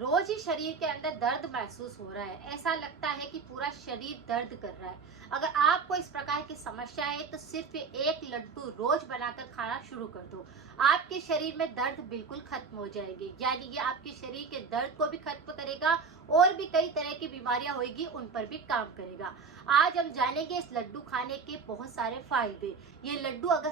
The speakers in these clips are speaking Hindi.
रोज ही शरीर के अंदर दर्द महसूस हो रहा है, ऐसा लगता है कि पूरा शरीर दर्द कर रहा है। अगर आपको इस प्रकार की समस्या है तो सिर्फ ये एक लड्डू रोज बनाकर खाना शुरू कर दो। आपके शरीर में दर्द बिल्कुल खत्म हो जाएगी, यानी ये आपके शरीर के दर्द को भी खत्म करेगा और भी कई तरह की बीमारियां होगी उन पर भी काम करेगा। आज हम जानेंगे इस लड्डू खाने के बहुत सारे फायदे। ये लड्डू अगर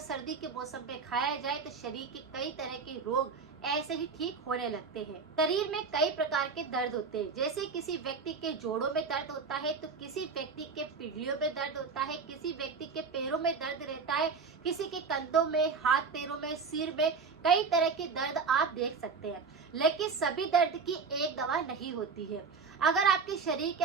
सर्दी के मौसम पे खाया जाए तो शरीर के कई तरह के रोग ऐसे ही ठीक होने लगते हैं। शरीर में कई प्रकार के दर्द होते हैं, जैसे किसी व्यक्ति के जोड़ों में दर्द होता है तो किसी व्यक्ति के पीढ़ियों में दर्द होता है, किसी व्यक्ति के पैरों में दर्द रहता है, किसी के कंधों में, हाथ पैरों में, सिर में, कई तरह के दर्द आप देख सकते हैं। लेकिन सभी दर्द की एक दवा नहीं होती है। अगर आपके शरीर के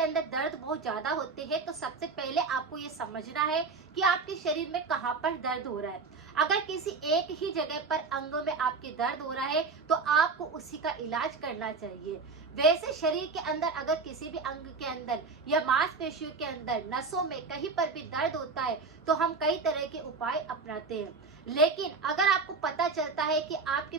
अंदर दर्द बहुत ज्यादा होते हैं तो सबसे पहले आपको ये समझना है कि आपके शरीर में कहाँ पर दर्द हो रहा है। अगर किसी एक ही जगह पर अंगों में आपके दर्द हो रहा है तो आपको उसी का इलाज करना चाहिए। वैसे शरीर के अंदर अगर किसी भी अंग के अंदर या मांसपेशियों के अंदर, नसों में कहीं पर भी दर्द होता है तो हम कई तरह के उपाय अपनाते हैं। लेकिन अगर आपको पता चलता है कि आपके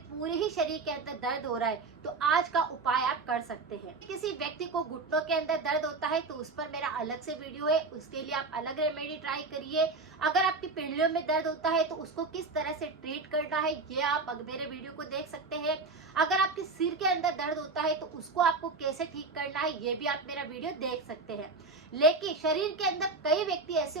पूरे ही शरीर के अंदर दर्द हो रहा है तो आज का उपाय आप कर सकते हैं। किसी व्यक्ति को घुटनों के अंदर दर्द होता है तो उस पर मेरा अलग से वीडियो है, उसके लिए आप अलग रेमेडी ट्राई करिए। अगर आपकी पीढ़ियों में दर्द होता है तो उसको किस तरह से ट्रीट करना है ये आप मेरे वीडियो को देख सकते हैं। अगर आपके सिर के अंदर दर्द होता है तो उसको आपको कैसे ठीक करना है ये भी आप मेरा वीडियो देख सकते हैं। लेकिन शरीर के अंदर कई व्यक्ति ऐसे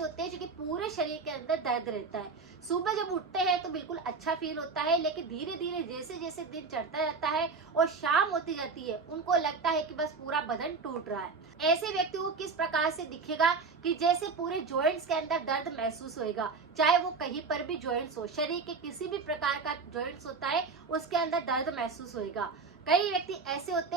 होते हैं जो कि पूरे शरीर के अंदर दर्द रहता है। सुबह जब उठते हैं तो बिल्कुल अच्छा फील होता है, लेकिन धीरे धीरे जैसे जैसे दिन चढ़ता जाता है और शाम होती जाती है उनको लगता है कि बस पूरा बदन टूट रहा है। ऐसे व्यक्ति को किस प्रकार से दिखेगा कि जैसे पूरे जॉइंट्स के अंदर दर्द महसूस होएगा, चाहे वो कहीं पर भी जॉइंट्स हो, शरीर के किसी भी प्रकार का जॉइंट्स होता है उसके अंदर दर्द महसूस होएगा। कई व्यक्ति ऐसे होते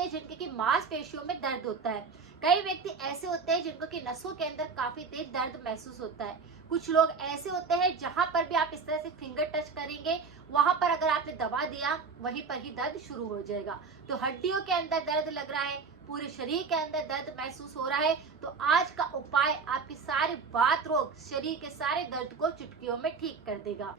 हैं जिनके की मांसपेशियों में दर्द होता है। कई व्यक्ति ऐसे होते हैं जिनको की नसों के अंदर काफी तेज दर्द महसूस होता है। कुछ लोग ऐसे होते हैं जहां पर भी आप इस तरह से फिंगर टच करेंगे वहां पर अगर आपने दबा दिया वहीं पर ही दर्द शुरू हो जाएगा। तो हड्डियों के अंदर दर्द लग रहा है, पूरे शरीर के अंदर दर्द महसूस हो रहा है तो आज का उपाय आपके सारे वात रोग, शरीर के सारे दर्द को चुटकियों में ठीक कर देगा।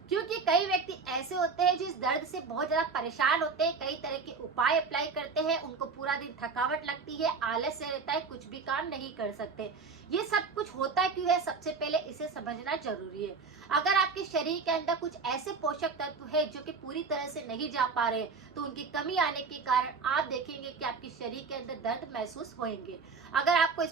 क्योंकि कई व्यक्ति ऐसे होते हैं जिस दर्द से बहुत ज्यादा परेशान होते हैं, कई तरह के उपाय अप्लाई करते हैं, उनको पूरा दिन थकावट लगती है, आलस से रहता है, कुछ भी काम नहीं कर सकते। ये सब कुछ होता क्यों है, सबसे पहले इसे समझना जरूरी है। अगर आपके शरीर के अंदर कुछ ऐसे पोषक तत्व है जो कि पूरी तरह से नहीं जा पा रहे तो उनकी कमी आने के कारण आप देखेंगे कि आपके शरीर के अंदर दर्द महसूस होंगे। अगर आपको इस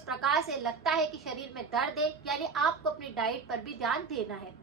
प्रकार से लगता है कि शरीर में दर्द है, यानी आपको अपनी डाइट पर भी ध्यान देना है।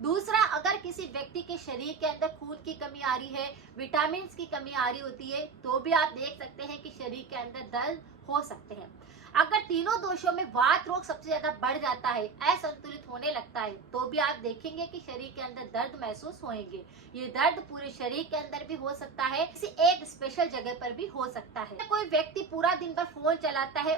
दूसरा, अगर किसी व्यक्ति के शरीर के अंदर खून की कमी आ रही है, विटामिन की कमी आ रही होती है तो भी आप देख सकते हैं कि शरीर के अंदर दर्द हो सकते हैं। अगर तीनों दोषों में वात रोग सबसे ज्यादा बढ़ जाता है, असंतुलित होने लगता है तो भी आप देखेंगे कि शरीर के अंदर दर्द महसूस होंगे। ये दर्द पूरे शरीर के अंदर भी हो सकता है, किसी एक स्पेशल जगह पर भी हो सकता है। कोई व्यक्ति पूरा दिन भर फोन चलाता है,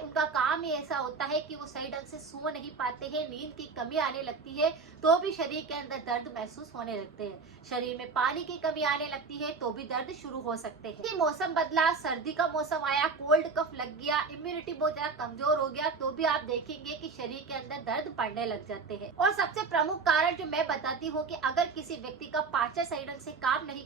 उनका काम ही ऐसा होता है कि वो सही ढंग से सो नहीं पाते हैं, नींद की कमी आने लगती है तो भी शरीर के अंदर दर्द महसूस होने लगते हैं। शरीर में पानी की कमी आने लगती है तो भी दर्द शुरू हो सकते हैं। मौसम बदला, सर्दी का मौसम आया, कोल्ड कफ लग गया, इम्यूनिटी बहुत ज्यादा कमजोर हो गया तो भी आप देखेंगे कि शरीर के अंदर दर्द पड़ने लग जाते हैं। और सबसे प्रमुख कारण जो मैं बताती हूँ कि अगर किसी व्यक्ति का पाचन सही ढंग से काम नहीं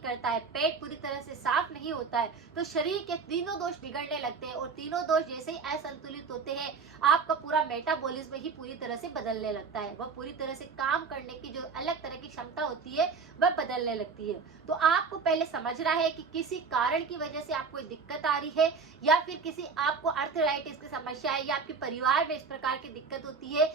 करता है, पेट पूरी तरह से साफ नहीं होता है तो शरीर के तीनों दोष बिगड़ने लगते हैं और तीनों दोष जैसे ही असंतुलित होते हैं आपका पूरा मेटाबॉलिज्म ही पूरी तरह से बदलने लगता है। वह पूरी तरह से काम करने की जो अलग तरह की क्षमता होती है वह बदलने लगती है। तो आपको पहले समझना है कि किसी कारण की वजह से आपको दिक्कत आ रही है या फिर किसी आपको अर्थराइटिस की समस्या है या आपके परिवार में इस प्रकार की दिक्कत होती है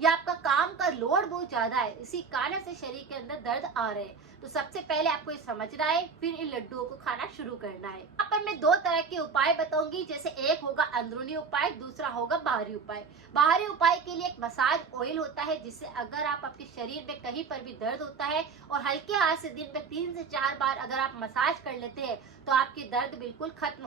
या आपका काम का लोड बहुत ज्यादा है, इसी कारण से शरीर के अंदर दर्द आ रहे हैं। तो सबसे पहले आपको ये समझना है, फिर इन लड्डुओं को खाना शुरू करना है। यहाँ पर मैं दो तरह के उपाय बताऊंगी, जैसे एक होगा अंदरूनी उपाय, दूसरा होगा बाहरी उपाय। बाहरी उपाय के लिए एक मसाज ऑयल होता है जिससे अगर आप आपके शरीर में कहीं पर भी दर्द होता है और हल्के हाथ से दिन में 3 से 4 बार अगर आप मसाज कर लेते हैं तो आपकी दर्द बिल्कुल खत्म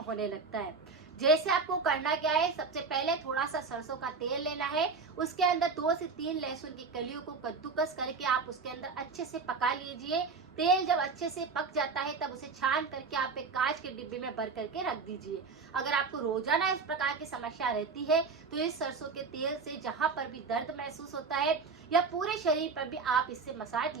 होने लगता है। जैसे आपको करना क्या है, सबसे पहले थोड़ा सा सरसों का तेल लेना है, उसके अंदर 2 से 3 लहसुन की कलियों को कद्दूकस करके आप उसके अंदर अच्छे से पका लीजिए। तेल जब अच्छे से पक जाता है तब उसे छान करके आप एक कांच के डिब्बे में भर करके रख दीजिए। अगर आपको रोजाना इस प्रकार की समस्या रहती है तो इस सरसों के तेल से जहां पर भी दर्द महसूस होता है या पूरे शरीर पर भी आप इससे मसाज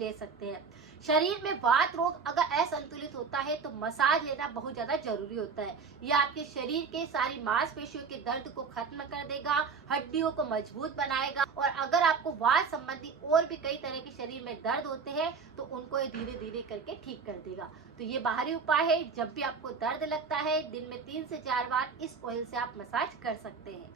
ले सकते हैं। शरीर में वात रोग अगर असंतुलित होता है तो मसाज लेना बहुत ज्यादा जरूरी होता है। यह आपके शरीर के सारी मांसपेशियों के दर्द को खत्म कर देगा, हड्डियों को मजबूत बनाएगा। और अगर आपको वात संबंधी और भी कई तरह के शरीर में दर्द होते हैं तो उनको ये धीरे धीरे करके ठीक कर देगा। तो ये बाहरी उपाय है। जब भी आपको दर्द लगता है दिन में 3 से 4 बार इस ऑयल से आप मसाज कर सकते हैं।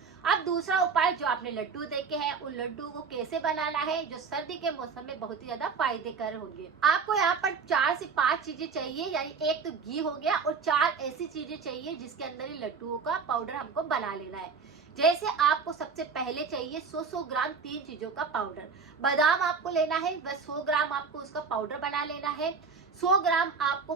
अब दूसरा उपाय जो आपने लड्डू देखे हैं, उन लड्डू को कैसे बनाना है जो सर्दी के मौसम में बहुत ही ज्यादा फायदेकर होंगे। आपको यहाँ पर 4 से 5 चीजें चाहिए, यानी एक तो घी हो गया और 4 ऐसी चीजें चाहिए जिसके अंदर ये लड्डुओं का पाउडर हमको बना लेना है। जैसे आपको सबसे पहले चाहिए 100 ग्राम 3 चीजों का पाउडर। बादाम आपको लेना है, वह 100 ग्राम आपको उसका पाउडर बना लेना है। 100 ग्राम आपको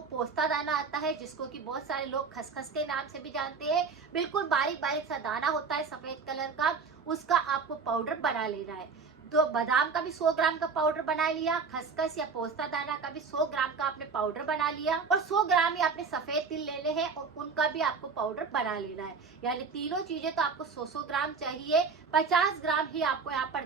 पोस्ता दाना आता है, जिसको कि बहुत सारे लोग खसखस के नाम से भी जानते हैं। बिल्कुल बारीक बारीक सा दाना होता है सफेद कलर का, उसका आपको पाउडर बना लेना है। तो बादाम का भी 100 ग्राम का पाउडर बना लिया, खसखस या पोस्ता दाना का भी 100 ग्राम का आपने पाउडर बना लिया, और 100 ग्राम ही आपने सफेद तिल लेने हैं और उनका भी आपको पाउडर बना लेना है। यानी तीनों चीजें तो आपको 100 ग्राम चाहिए। 50 ग्राम ही आपको यहाँ पर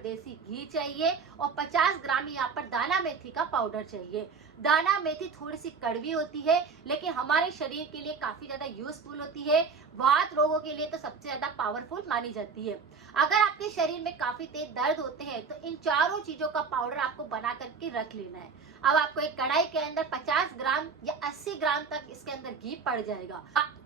देसी घी चाहिए और 50 ग्राम ही यहाँ पर दाना मेथी का पाउडर चाहिए। दाना मेथी थोड़ी सी कड़वी होती है लेकिन हमारे शरीर के लिए काफी ज्यादा यूजफुल होती है। वात रोगों के लिए तो सबसे ज्यादा पावरफुल मानी जाती है। अगर आपके शरीर में काफी तेज दर्द होते हैं तो इन चारों चीजों का पाउडर आपको बना करके रख लेना है। अब आपको एक कढ़ाई के अंदर 50 ग्राम या 80 ग्राम तक इसके अंदर घी पड़ जाएगा।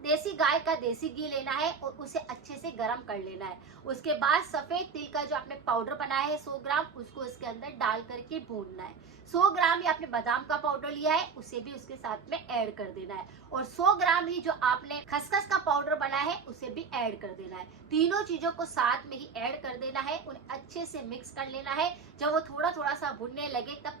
देसी गाय का देसी घी लेना है और उसे अच्छे से गर्म कर लेना है। उसके बाद सफेद तिल का जो आपने पाउडर बनाया है 100 ग्राम, उसको इसके अंदर डाल करके भूनना है। 100 ग्राम ही आपने बादाम का पाउडर लिया है, उसे भी उसके साथ में ऐड कर देना है। और 100 ग्राम ही जो आपने खसखस का पाउडर बनाया है उसे भी ऐड कर देना है। तीनों चीजों को साथ में ही ऐड कर देना है, उन्हें अच्छे से मिक्स कर लेना है। जब वो थोड़ा थोड़ा सा भुनने लगे तब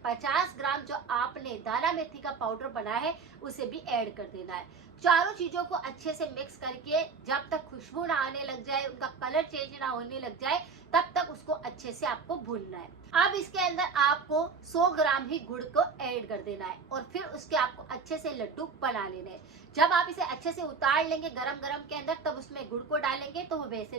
50 ग्राम जो आपने दाना मेथी का पाउडर बनाया है उसे भी ऐड कर देना है। चारों चीजों को अच्छे से मिक्स करके जब तक खुशबू ना आने लग जाए, उनका कलर चेंज ना होने लग जाए, तब तक उसको अच्छे से आपको भूनना है। अब इसके अंदर आपको 100 ग्राम ही गुड़ को ऐड कर देना है और फिर उसके आपको अच्छे से लड्डू बना लेने हैं। जब आप इसे अच्छे से उतार लेंगे गरम गरम के अंदर, तब उसमें गुड़ को डालेंगे तो वो वैसे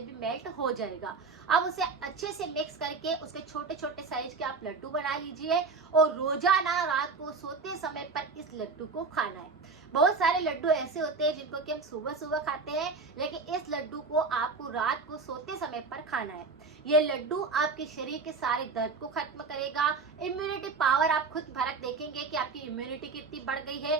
भी मेल्ट हो जाएगा। अब उसे अच्छे से मिक्स करके उसके छोटे छोटे साइज के आप लड्डू बना लीजिए और रोजाना रात को सोते समय पर इस लड्डू को खाना है। बहुत सारे लड्डू ऐसे होते हैं जिनको कि हम सुबह सुबह खाते हैं, लेकिन इस लड्डू को आपको रात को सोते समय पर खाना है। ये लड्डू आपके शरीर के सारे दर्द को खत्म करेगा। इम्यूनिटी पावर आप खुद फर्क देखेंगे कि आपकी इम्यूनिटी कितनी बढ़ गई है,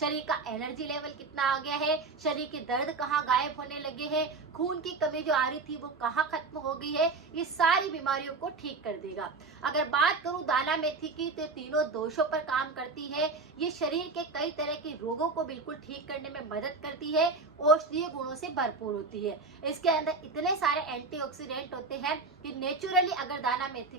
शरीर का एनर्जी लेवल कितना आ गया है, शरीर के दर्द कहाँ गायब होने लगे हैं, खून की कमी जो आ रही थी वो कहाँ खत्म हो गई है। ये सारी बीमारियों को ठीक कर देगा। अगर बात करूं दाना मेथी की तो तीनों दोषों पर काम करती है। ये शरीर के कई तरह के रोगों को बिल्कुल ठीक करने में मदद करती है, औषधीय गुणों से भरपूर होती है। इसके अंदर इतने सारे एंटीऑक्सीडेंट होते हैं कि नेचुरली अगर दाना मेथी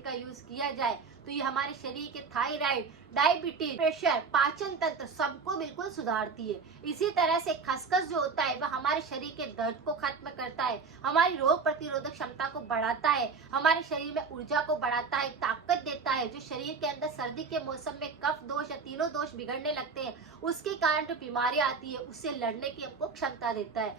का यूज किया जाए तो ये हमारे शरीर के थायराइड, डायबिटीज, प्रेशर, पाचन तंत्र सबको बिल्कुल सुधारती है। इसी तरह से खसखस जो होता है वह हमारे शरीर के दर्द को खत्म करता है, हमारी रोग प्रतिरोधक क्षमता को बढ़ाता है, हमारे शरीर में ऊर्जा को बढ़ाता है, ताकत देता है। जो शरीर के अंदर सर्दी के मौसम में कफ दोष या तीनों दोष बिगड़ने लगते हैं, उसके कारण जो बीमारी आती है उससे लड़ने की आपको क्षमता देता है।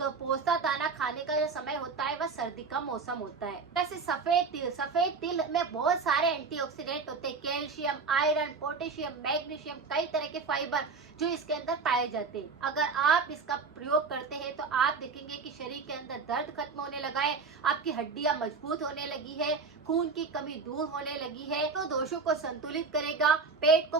तो पोस्ता दाना खाने का जो समय होता है वह सर्दी का मौसम होता है। जैसे सफेद तिल में बहुत सारे एंटीऑक्सीडेंट होते हैं, कैल्शियम, आयरन, पोटेशियम, मैग्नीशियम, कई तरह के फाइबर जो इसके अंदर पाए जाते हैं। अगर आप इसका प्रयोग करते हैं तो आप देखेंगे कि शरीर के अंदर दर्द खत्म होने लगा है, आपकी हड्डियां मजबूत होने लगी है, खून की कमी दूर होने लगी है, तो दोषों को संतुलित करेगा, पेट को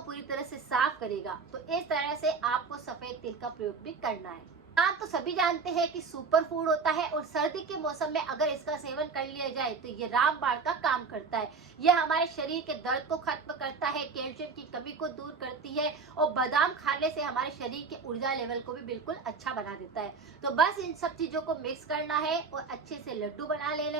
पूरी तरह से साफ करेगा। तो इस तरह से आपको सफेद तिल का प्रयोग भी करना है। आप तो सभी जानते हैं कि सुपर फूड होता है और सर्दी के मौसम में अगर इसका सेवन कर लिया जाए तो ये रामबाण का काम करता है। यह हमारे शरीर के दर्द को खत्म करता है, कैल्शियम की कमी को दूर करती है और बादाम खाने से हमारे शरीर के ऊर्जा लेवल को भी बिल्कुल अच्छा बना देता है। तो बस इन सब चीजों को मिक्स करना है और अच्छे से लड्डू बना लेने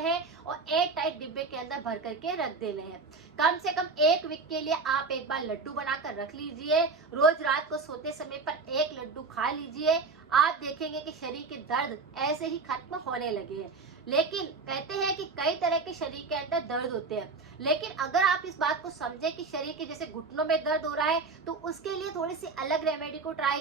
हैं और एयर टाइट डिब्बे के अंदर भर करके रख देने हैं। कम से कम 1 वीक के लिए आप एक बार लड्डू बनाकर रख लीजिए। रोज रात को सोते समय पर एक लड्डू खा लीजिए। आप देखेंगे कि शरीर के दर्द ऐसे ही खत्म होने लगे हैं। लेकिन कहते हैं कि कई तरह के शरीर के अंदर दर्द होते हैं, लेकिन अगर आप इस बात को समझे कि शरीर के जैसे घुटनों में दर्द हो रहा है तो उसके लिए थोड़ी सी अलग रेमेडी को ट्राई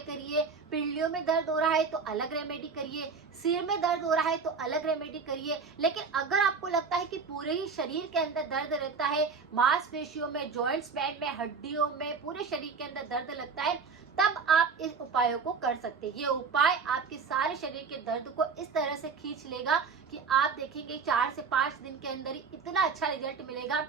करिए। पिंडलियों में दर्द हो रहा है तो अलग रेमेडी करिए। सिर में दर्द हो रहा है तो अलग रेमेडी करिए। लेकिन अगर आपको लगता है कि पूरे ही शरीर के अंदर दर्द रहता है, मांसपेशियों में, जॉइंट्स बैंड में, हड्डियों में, पूरे शरीर के अंदर दर्द लगता है, तब आप इस उपायों को कर सकते हैं। ये उपाय आपके सारे शरीर के दर्द को इस तरह से खींच लेगा कि आप देखेंगे 4 से 5 दिन के अंदर ही इतना अच्छा रिजल्ट मिलेगा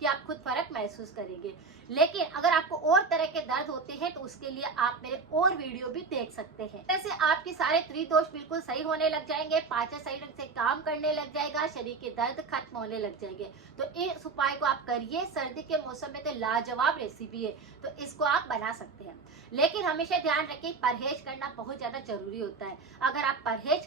कि आप खुद फर्क महसूस करेंगे। लेकिन अगर आपको और तरह के दर्द होते हैं तो उसके लिए आप मेरे और वीडियो भी देख सकते हैं। ऐसे आपके सारे त्रिदोष बिल्कुल सही होने लग जाएंगे, पाचन सही ढंग से काम करने लग जाएगा, शरीर के दर्द खत्म होने लग जाएंगे। तो इस उपाय को आप करिए। सर्दी के मौसम में तो लाजवाब रेसिपी है, तो इसको आप बना सकते हैं। लेकिन हमेशा ध्यान रखें, परहेज करना बहुत ज्यादा जरूरी होता है। अगर आप परहेज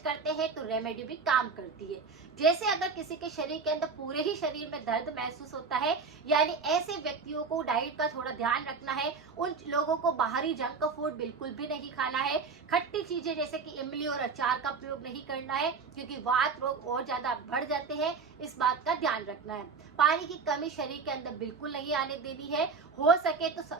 करते हैं तो रेमेडी भी काम करती है। जैसे अगर किसी के शरीर के अंदर पूरे ही शरीर में दर्द महसूस होता है, यानी ऐसे व्यक्तियों को डाइट का थोड़ा ध्यान रखना है। उन लोगों को बाहरी जंक फूड बिल्कुल भी नहीं खाना है। खट्टी चीजें जैसे कि इमली और अचार का प्रयोग नहीं करना है, क्योंकि वात रोग और ज्यादा बढ़ जाते हैं। इस बात का ध्यान रखना है। पानी की कमी शरीर के अंदर बिल्कुल नहीं आने देनी है। हो सके तो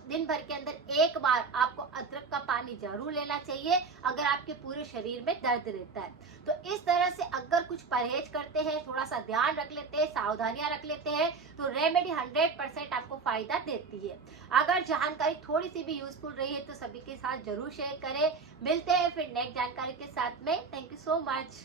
दिन भर के अंदर एक बार आपको अदरक का पानी जरूर लेना चाहिए अगर आपके पूरे शरीर में दर्द रहता है। तो इस तरह से अगर कुछ परहेज करते हैं, थोड़ा सा ध्यान रख लेते हैं, सावधानियां रख लेते हैं, तो रेमेडी 100% आपको फायदा देती है। अगर जानकारी थोड़ी सी भी यूजफुल रही है तो सभी के साथ जरूर शेयर करें। मिलते हैं फिर नेक्स्ट जानकारी के साथ में। Thank you so much.